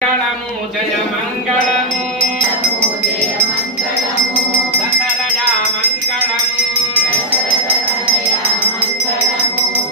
మంగళము జయ మంగళము దసరయ మంగళము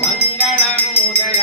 మంగళము జయ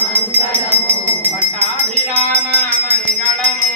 మంగళము పటాభిరామ మంగళము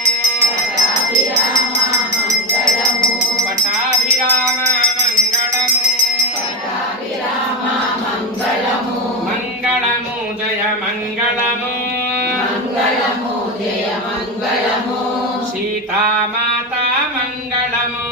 పటాభిరామ మంగళము మంగళము జయ మంగళము మంగళము జయ మంగళము సీతామాత మంగళము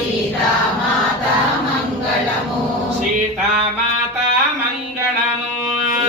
సీతామాత మంగళము సీతామాత మంగళము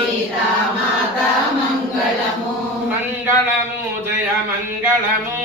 సీతామాత మంగళము మంగళము జయ మంగళము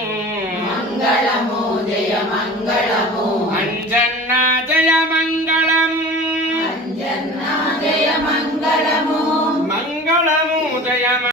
మంగళము జయ మంగళము